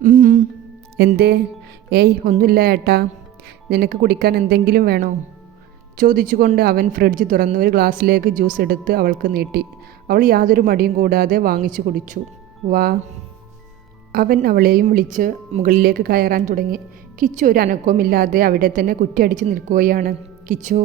"ഉം, എന്തേ?" "ഏയ് ഒന്നുമില്ല ഏട്ടാ. നിനക്ക് കുടിക്കാൻ എന്തെങ്കിലും വേണോ?" ചോദിച്ചുകൊണ്ട് അവൻ ഫ്രിഡ്ജ് തുറന്ന് ഒരു ഗ്ലാസ്സിലേക്ക് ജ്യൂസ് എടുത്ത് അവൾക്ക് നീട്ടി. അവൾ യാതൊരു മടിയും കൂടാതെ വാങ്ങിച്ചു കുടിച്ചു. "വാ." അവൻ അവളെയും വിളിച്ച് മുകളിലേക്ക് കയറാൻ തുടങ്ങി. കിച്ചു ഒരു അനക്കവുമില്ലാതെ അവിടെ തന്നെ കുറ്റിയടിച്ച് നിൽക്കുകയാണ്. "കിച്ചു!"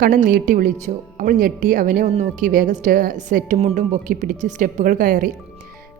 കണ്ണൻ നീട്ടി വിളിച്ചു. അവൾ ഞെട്ടി അവനെ ഒന്ന് നോക്കി വേഗം സെറ്റും മുണ്ടും പൊക്കി പിടിച്ച് സ്റ്റെപ്പുകൾ കയറി.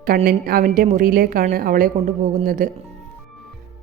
കണ്ണൻ അവൻ്റെ മുറിയിലേക്കാണ് അവളെ കൊണ്ടുപോകുന്നത്.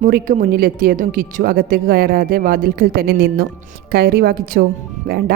മുറിക്ക് മുന്നിലെത്തിയതും കിച്ചു അകത്തേക്ക് കയറാതെ വാതിൽക്കൽ തന്നെ നിന്നു. "കയറി വാ കിച്ചു." "വേണ്ട,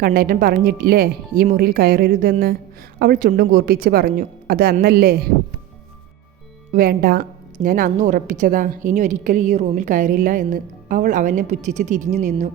കണ്ണേട്ടൻ പറഞ്ഞിട്ടില്ലേ ഈ മുറിയിൽ കയറരുതെന്ന്?" അവൾ ചുണ്ടും കൂർപ്പിച്ച് പറഞ്ഞു. "അത് അന്നല്ലേ?" "വേണ്ട, ഞാൻ അന്ന് ഉറപ്പിച്ചതാ ഇനി ഒരിക്കലും ഈ റൂമിൽ കയറില്ല എന്ന്." അവൾ അവനെ പുച്ഛിച്ച് തിരിഞ്ഞു നിന്നു.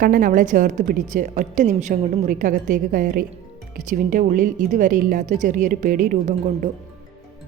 കണ്ണൻ അവളെ ചേർത്ത് പിടിച്ച് ഒറ്റ നിമിഷം കൊണ്ട് മുറിക്കകത്തേക്ക് കയറി. കിച്ചുവിൻ്റെ ഉള്ളിൽ ഇതുവരെ ഇല്ലാത്ത ചെറിയൊരു പേടി രൂപം കൊണ്ടു.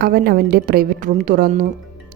അവൻ അവൻ്റെ പ്രൈവറ്റ് റൂം തുറന്നു.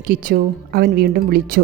"കിച്ചു." അവൻ വീണ്ടും വിളിച്ചു.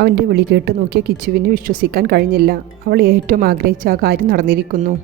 അവൻ്റെ വിളി കേട്ട് നോക്കിയ കിച്ചുവിന് വിശ്വസിക്കാൻ കഴിഞ്ഞില്ല. അവൾ ഏറ്റവും ആഗ്രഹിച്ച ആ കാര്യം നടന്നിരിക്കുന്നു.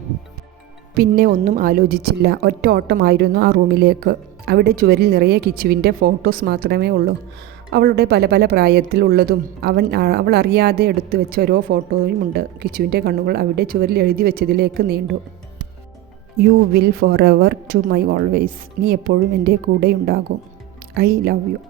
പിന്നെ ഒന്നും ആലോചിച്ചില്ല. ഒറ്റ ഓട്ടമായിരുന്നു ആ റൂമിലേക്ക്. അവിടെ ചുവരിൽ നിറയെ കിച്ചുവിൻ്റെ ഫോട്ടോസ് മാത്രമേ ഉള്ളൂ. അവളുടെ പല പല പ്രായത്തിൽ ഉള്ളതും അവൾ അറിയാതെ എടുത്തു വെച്ച ഓരോ ഫോട്ടോയുമുണ്ട്. കിച്ചുവിൻ്റെ കണ്ണുകൾ അവിടെ ചുവരിൽ എഴുതി വെച്ചതിലേക്ക് നീണ്ടു. "You will forever to my always." "നീ എപ്പോഴും എൻ്റെ കൂടെയുണ്ടാകും. I love you."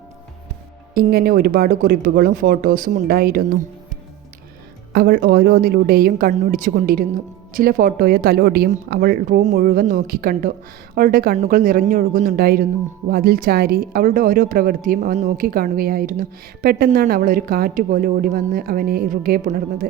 ഇങ്ങനെ ഒരുപാട് കുറിപ്പുകളും ഫോട്ടോസും ഉണ്ടായിരുന്നു. അവൾ ഓരോന്നിലൂടെയും കണ്ണോടിച്ചു കൊണ്ടിരുന്നു. ചില ഫോട്ടോയെ തലോടിയും അവൾ റൂം മുഴുവൻ നോക്കിക്കണ്ടു. അവളുടെ കണ്ണുകൾ നിറഞ്ഞൊഴുകുന്നുണ്ടായിരുന്നു. വാതിൽ ചാരി അവളുടെ ഓരോ പ്രവൃത്തിയും അവൻ നോക്കിക്കാണുകയായിരുന്നു. പെട്ടെന്നാണ് അവൾ ഒരു കാറ്റുപോലെ ഓടി വന്ന് അവനെ ഇറുകെ പുണർന്നത്.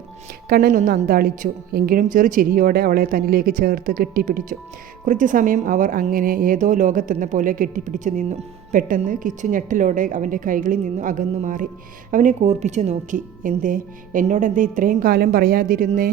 കണ്ണൻ ഒന്ന് അന്താളിച്ചു. എങ്കിലും ചെറു ചിരിയോടെ അവളെ തന്നിലേക്ക് ചേർത്ത് കെട്ടിപ്പിടിച്ചു. കുറച്ചു സമയം അവർ അങ്ങനെ ഏതോ ലോകത്തെന്ന പോലെ കെട്ടിപ്പിടിച്ചു നിന്നു. പെട്ടെന്ന് കിച്ചു ഞെട്ടലോടെ അവൻ്റെ കൈകളിൽ നിന്ന് അകന്നു മാറി. അവനെ കൂർപ്പിച്ച് നോക്കി. "എന്തേ എന്നോടെന്തേ ഇത്രയും കാലം പറയാതിരുന്നേ?"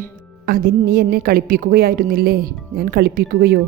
"അതിന് നീ എന്നെ കളിപ്പിക്കുകയായിരുന്നില്ലേ?" "ഞാൻ കളിപ്പിക്കുകയോ?"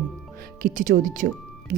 കിച്ചു ചോദിച്ചു.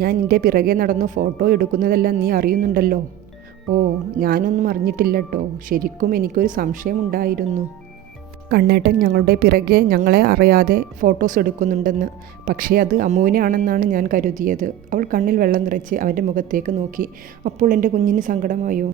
"ഞാൻ നിൻ്റെ പിറകെ നടന്നു ഫോട്ടോ എടുക്കുന്നതെല്ലാം നീ അറിയുന്നുണ്ടല്ലോ." "ഓ, ഞാനൊന്നും അറിഞ്ഞിട്ടില്ല ട്ടോ. ശരിക്കും എനിക്കൊരു സംശയമുണ്ടായിരുന്നു. കണ്ണേട്ടൻ ഞങ്ങളുടെ പിറകെ ഞങ്ങളെ അറിയാതെ ഫോട്ടോസ് എടുക്കുന്നുണ്ടെന്ന്. പക്ഷേ അത് അമ്മുവിനെ ആണെന്നാണ് ഞാൻ കരുതിയത്." അവൾ കണ്ണിൽ വെള്ളം നിറച്ച് അവൻ്റെ മുഖത്തേക്ക് നോക്കി. "അപ്പോൾ എൻ്റെ കുഞ്ഞിന് സങ്കടമായോ?"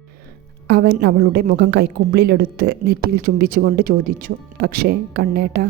അവൻ അവളുടെ മുഖം കൈക്കുമ്പിളിലെടുത്ത് നെറ്റിയിൽ ചുംബിച്ചുകൊണ്ട് ചോദിച്ചു. "പക്ഷേ കണ്ണേട്ടാ."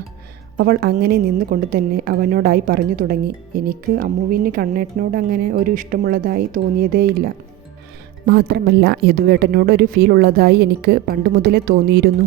അവൾ അങ്ങനെ നിന്ന് കൊണ്ട് തന്നെ അവനോടായി പറഞ്ഞു തുടങ്ങി. "എനിക്ക് അമ്മുവിന് കണ്ണേട്ടനോട് അങ്ങനെ ഒരു ഇഷ്ടമുള്ളതായി തോന്നിയതേയില്ല. മാത്രമല്ല യദുവേട്ടനോടൊരു ഫീൽ ഉള്ളതായി എനിക്ക് പണ്ട് മുതലേ തോന്നിയിരുന്നു.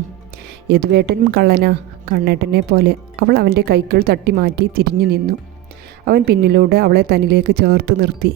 യദുവേട്ടനും കള്ളനാ, കണ്ണേട്ടനെ പോലെ." അവൾ അവൻ്റെ കൈകൾ തട്ടി മാറ്റി തിരിഞ്ഞു നിന്നു. അവൻ പിന്നിലൂടെ അവളെ തന്നിലേക്ക് ചേർത്ത് നിർത്തി.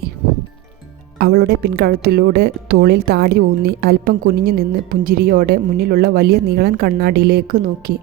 അവളുടെ പിൻകഴുത്തിലൂടെ തോളിൽ താടി ഊന്നി അല്പം കുനിഞ്ഞു നിന്ന് പുഞ്ചിരിയോടെ മുന്നിലുള്ള വലിയ നീളൻ കണ്ണാടിയിലേക്ക് നോക്കി.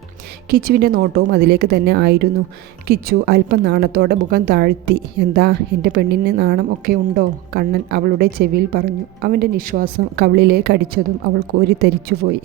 കിച്ചുവിൻ്റെ നോട്ടവും അതിലേക്ക് തന്നെ ആയിരുന്നു. കിച്ചു അല്പം നാണത്തോടെ മുഖം താഴ്ത്തി. "എന്താ, എൻ്റെ പെണ്ണിന് നാണം ഒക്കെ ഉണ്ടോ?" കണ്ണൻ അവളുടെ ചെവിയിൽ പറഞ്ഞു. അവൻ്റെ നിശ്വാസം കവിളിലേക്ക് അടിച്ചതും അവൾ കോരിത്തരിച്ചുപോയി.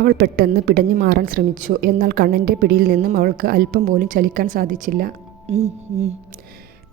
അവൾ പെട്ടെന്ന് പിടഞ്ഞു മാറാൻ ശ്രമിച്ചു. എന്നാൽ കണ്ണൻ്റെ പിടിയിൽ നിന്നും അവൾക്ക് അല്പം പോലും ചലിക്കാൻ സാധിച്ചില്ല.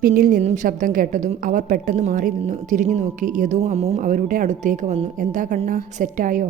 പിന്നിൽ നിന്നും ശബ്ദം കേട്ടതും അവർ പെട്ടെന്ന് മാറി നിന്നു. തിരിഞ്ഞു നോക്കി. യദുവും അമ്മുവും അവരുടെ അടുത്തേക്ക് വന്നു. "എന്താ കണ്ണാ, സെറ്റായോ?"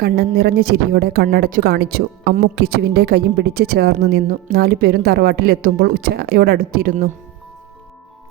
കണ്ണൻ നിറഞ്ഞ ചിരിയോടെ കണ്ണടച്ചു കാണിച്ചു. അമ്മു കിച്ചുവിൻ്റെ കൈയും പിടിച്ച് ചേർന്ന് നിന്നു. 4 പേരും തറവാട്ടിലെത്തുമ്പോൾ ഉച്ചയോടടുത്തിരുന്നു.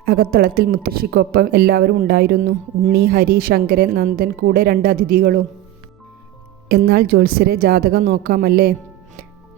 അകത്തളത്തിൽ മുത്തശ്ശിക്കൊപ്പം എല്ലാവരും ഉണ്ടായിരുന്നു. ഉണ്ണി, ഹരി, ശങ്കരൻ, നന്ദൻ, കൂടെ 2 അതിഥികളും. "എന്നാൽ ജ്യോത്സ്യരെ ജാതകം നോക്കാമല്ലേ?"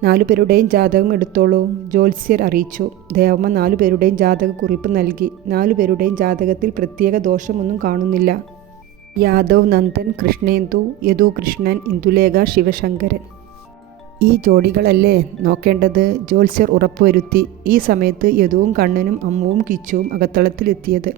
"4 പേരുടെയും ജാതകം എടുത്തോളൂ," ജ്യോത്സ്യർ അറിയിച്ചു. ദേവമ്മ 4 പേരുടെയും ജാതകക്കുറിപ്പ് നൽകി. 4 പേരുടെയും ജാതകത്തിൽ പ്രത്യേക ദോഷമൊന്നും കാണുന്നില്ല. യാദവ്, നന്ദൻ, കൃഷ്ണേന്ദു, യദു കൃഷ്ണൻ, ഇന്ദുലേഖ, ശിവശങ്കരൻ. "ഈ ജോഡികളല്ലേ നോക്കേണ്ടത്," ജ്യോത്സ്യർ ഉറപ്പുവരുത്തി. ഈ സമയത്ത് യദുവും കണ്ണനും അമ്മുവും കിച്ചുവും അകത്തളത്തിലെത്തിയത്.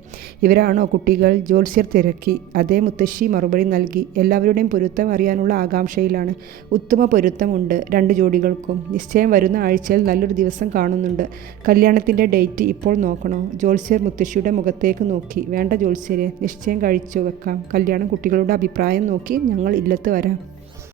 "ഇവരാണോ കുട്ടികൾ?" ജ്യോത്സ്യർ തിരക്കി. "അതേ," മുത്തശ്ശി മറുപടി നൽകി. "എല്ലാവരുടെയും പൊരുത്തം അറിയാനുള്ള ആകാംക്ഷയിലാണ്." "ഉത്തമ പൊരുത്തമുണ്ട് 2 ജോഡികൾക്കും. നിശ്ചയം വരുന്ന ആഴ്ചയിൽ നല്ലൊരു ദിവസം കാണുന്നുണ്ട്. കല്യാണത്തിൻ്റെ ഡേറ്റ് ഇപ്പോൾ നോക്കണോ?" ജ്യോത്സ്യർ മുത്തശ്ശിയുടെ മുഖത്തേക്ക് നോക്കി. "വേണ്ട ജ്യോത്സ്യരെ, നിശ്ചയം കഴിച്ചു വെക്കാം. കല്യാണം കുട്ടികളുടെ അഭിപ്രായം നോക്കി ഞങ്ങൾ ഇല്ലത്ത് വരാം."